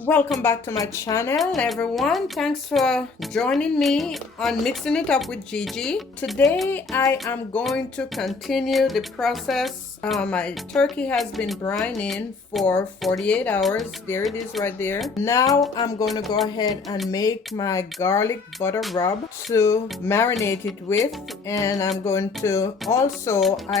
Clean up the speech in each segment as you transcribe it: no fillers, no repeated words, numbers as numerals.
Welcome back to my channel, everyone. Thanks for joining me on Mixing It Up with Gigi. Today I am going to continue the process. My turkey has been brining for 48 hours. There it is right there. Now I'm going to go ahead and make my garlic butter rub to marinate it with, and I'm going to also, I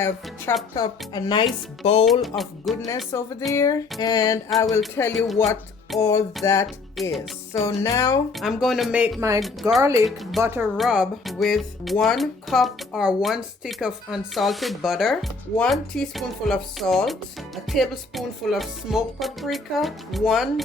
have chopped up a nice bowl of goodness over there, and I will tell you what all that is. So now I'm going to make my garlic butter rub with 1 cup or 1 stick of unsalted butter, 1 teaspoonful of salt, a tablespoonful of smoked paprika, 1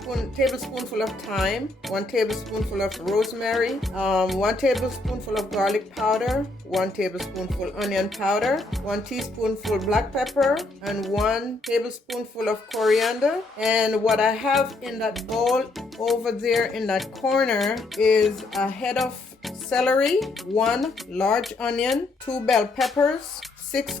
tablespoonful of thyme, 1 tablespoonful of rosemary, 1 tablespoonful of garlic powder, 1 tablespoonful onion powder, 1 teaspoonful black pepper, and 1 tablespoonful of coriander. And what I have in that bowl over there in that corner is a head of celery, 1 large onion, 2 bell peppers, 6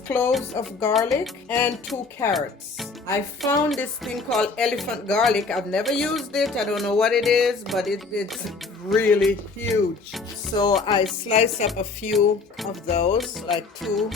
cloves of garlic, and 2 carrots. I found this thing called elephant garlic. I've never used it. I don't know what it is, but it's really huge. So I slice up a few of those, like 2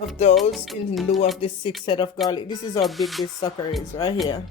of those in lieu of the 6 head of garlic. This is how big this sucker is right here.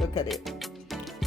Look at it.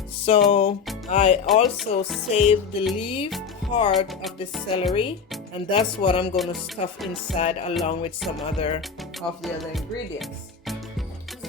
So I also saved the leaf part of the celery, and that's what I'm going to stuff inside along with some other of the other ingredients.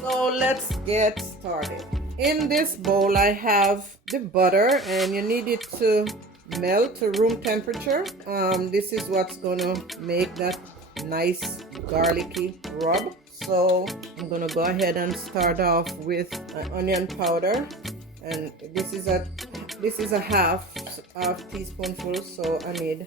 So let's get started. In this bowl I have the butter, and you need it to melt to room temperature. This is what's going to make that nice garlicky rub. So I'm going to go ahead and start off with an onion powder, and this is a half teaspoonful, so I need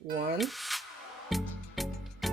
1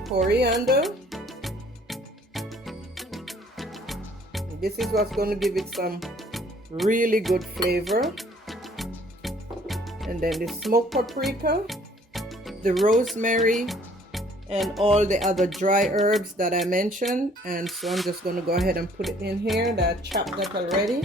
coriander. This is what's going to give it some really good flavor. And then the smoked paprika, the rosemary, and all the other dry herbs that I mentioned. And so I'm just going to go ahead and put it in here. That I chopped that already.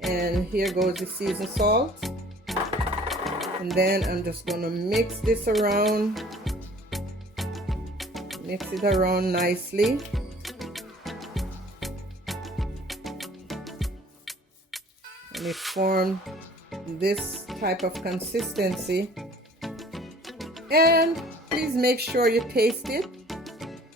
And here goes the seasoned salt. And then I'm just going to mix this around. Mix it around nicely. And it formed this type of consistency. And please make sure you taste it.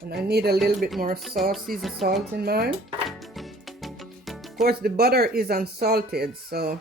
And I need a little bit more salt, seasoned salt in mine. Of course, the butter is unsalted, so.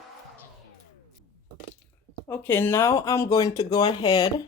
Okay, now I'm going to go ahead,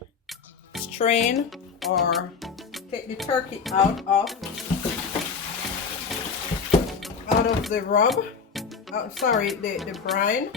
strain or take the turkey out of the rub. The brine.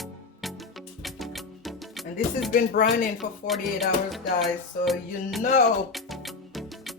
And this has been brining for 48 hours, guys, so you know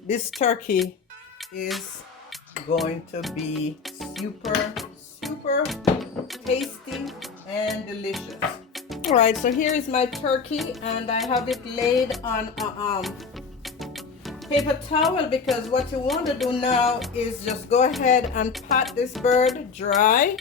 this turkey is going to be super tasty and delicious. All right, so here is my turkey, and I have it laid on a paper towel, because what you want to do now is just go ahead and pat this bird dry.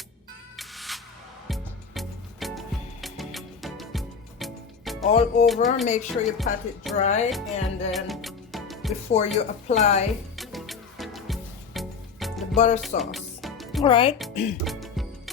All over, make sure you pat it dry, and then before you apply the butter sauce. All right.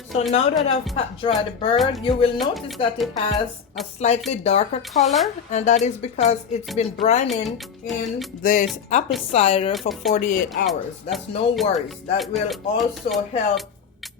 So now that I've pat dry the bird, you will notice that it has a slightly darker color, and that is because it's been brining in this apple cider for 48 hours. That's no worries. That will also help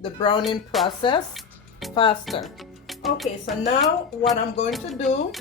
the browning process faster. Okay, so now what I'm going to do,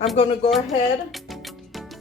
I'm going to go ahead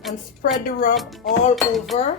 and spread the rub all over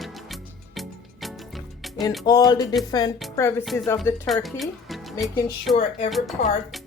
in all the different crevices of the turkey, making sure every part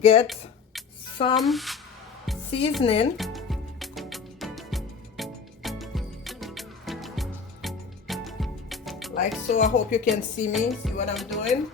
gets some seasoning. Like so. I hope you can see me, see what I'm doing.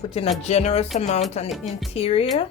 Put in a generous amount on the interior.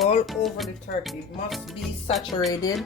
all over the turkey. It must be saturated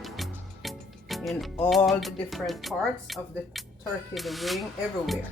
in all the different parts of the turkey, the wing, everywhere.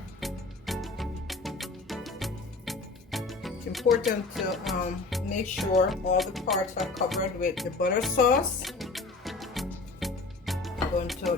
It's important to make sure all the parts are covered with the butter sauce.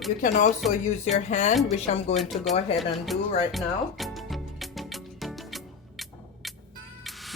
You can also use your hand, which I'm going to go ahead and do right now.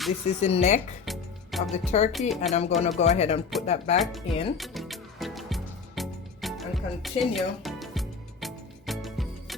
This is the neck of the turkey, and I'm going to go ahead and put that back in and continue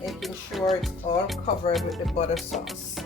making sure it's all covered with the butter sauce.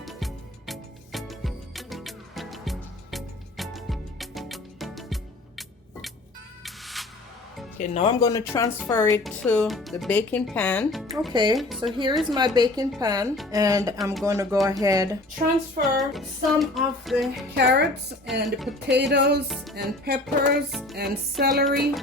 Okay, now I'm going to transfer it to the baking pan. Okay, so here is my baking pan, and I'm going to go ahead transfer some of the carrots and the potatoes and peppers and celery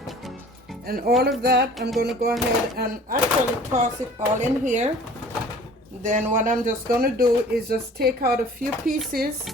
and all of that. I'm going to go ahead and actually toss it all in here. Then what I'm just going to do is just take out a few pieces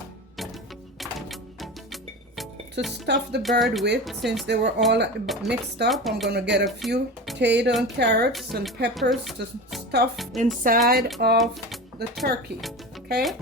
to stuff the bird with. Since they were all mixed up, I'm going to get a few potato and carrots and peppers to stuff inside of the turkey. Okay,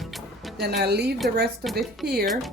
then I'll leave the rest of it here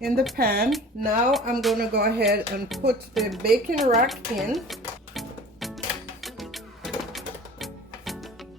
in the pan. Now I'm going to go ahead and put the baking rack in.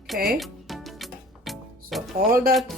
Okay, so all that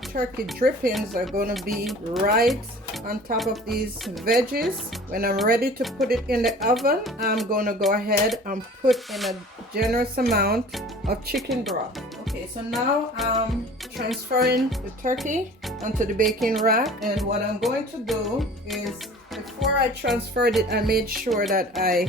turkey drippings are going to be right on top of these veggies. When I'm ready to put it in the oven, I'm going to go ahead and put in a generous amount of chicken broth. Okay, so now I'm transferring the turkey onto the baking rack, and what I'm going to do is, before I transferred it, I made sure that I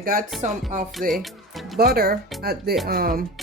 got some of the butter at the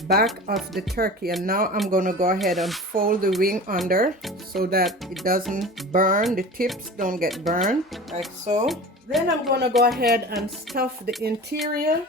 back of the turkey, and now I'm going to go ahead and fold the wing under so that it doesn't burn, the tips don't get burned, like so. Then I'm going to go ahead and stuff the interior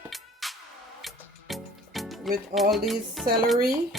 with all these celery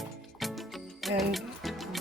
and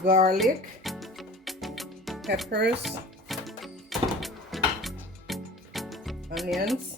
garlic, peppers, onions.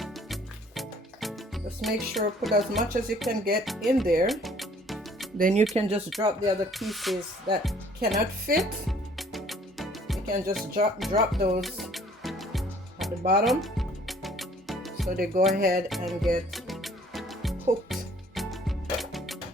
Just make sure put as much as you can get in there. Then you can just drop the other pieces that cannot fit. You can just drop those at the bottom, so they go ahead and get cooked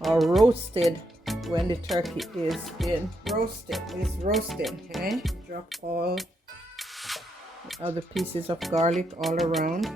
or roasted when the turkey is being roasted. Okay, drop all the other pieces of garlic all around.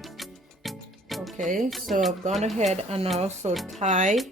Okay, so I've gone ahead and also tie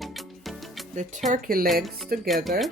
the turkey legs together,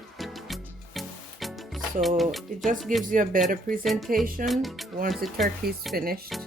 so it just gives you a better presentation once the turkey is finished.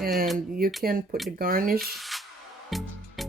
And you can put the garnish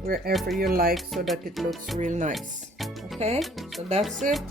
wherever you like so that it looks real nice. Okay, so that's it.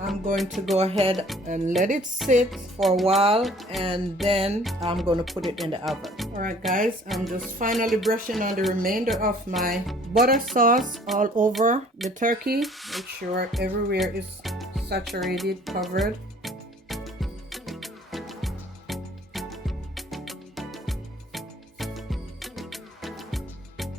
I'm going to go ahead and let it sit for a while, and then I'm going to put it in the oven. Alright guys, I'm just finally brushing on the remainder of my butter sauce all over the turkey. Make sure everywhere is saturated, covered.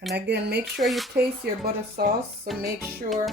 And again, make sure you taste your butter sauce. So make sure,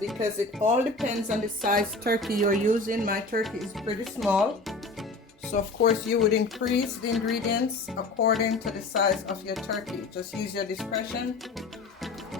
because it all depends on the size turkey you're using. My turkey is pretty small, so of course you would increase the ingredients according to the size of your turkey. Just use your discretion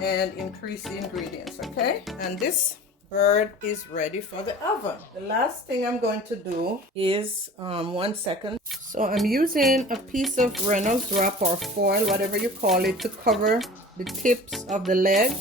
and increase the ingredients. Okay, and this bird is ready for the oven. The last thing I'm going to do is 1 second. So I'm using a piece of Reynolds wrap or foil, whatever you call it, to cover the tips of the leg,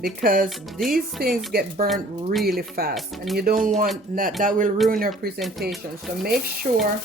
because these things get burnt really fast and you don't want that. That will ruin your presentation. So make sure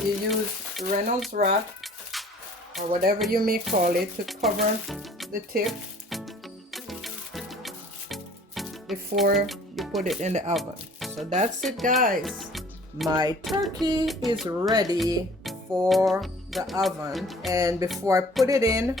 you use Reynolds wrap or whatever you may call it to cover the tip before you put it in the oven. So that's it guys. My turkey is ready for the oven, and before I put it in,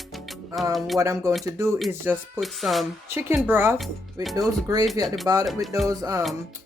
what I'm going to do is just put some chicken broth with those gravy at the bottom, with those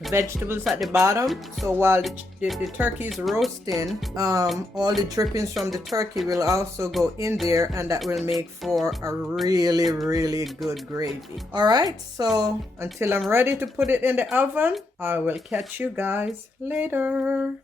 vegetables at the bottom. So while the turkey is roasting, all the drippings from the turkey will also go in there, and that will make for a really, really good gravy. All right, so until I'm ready to put it in the oven, I will catch you guys later.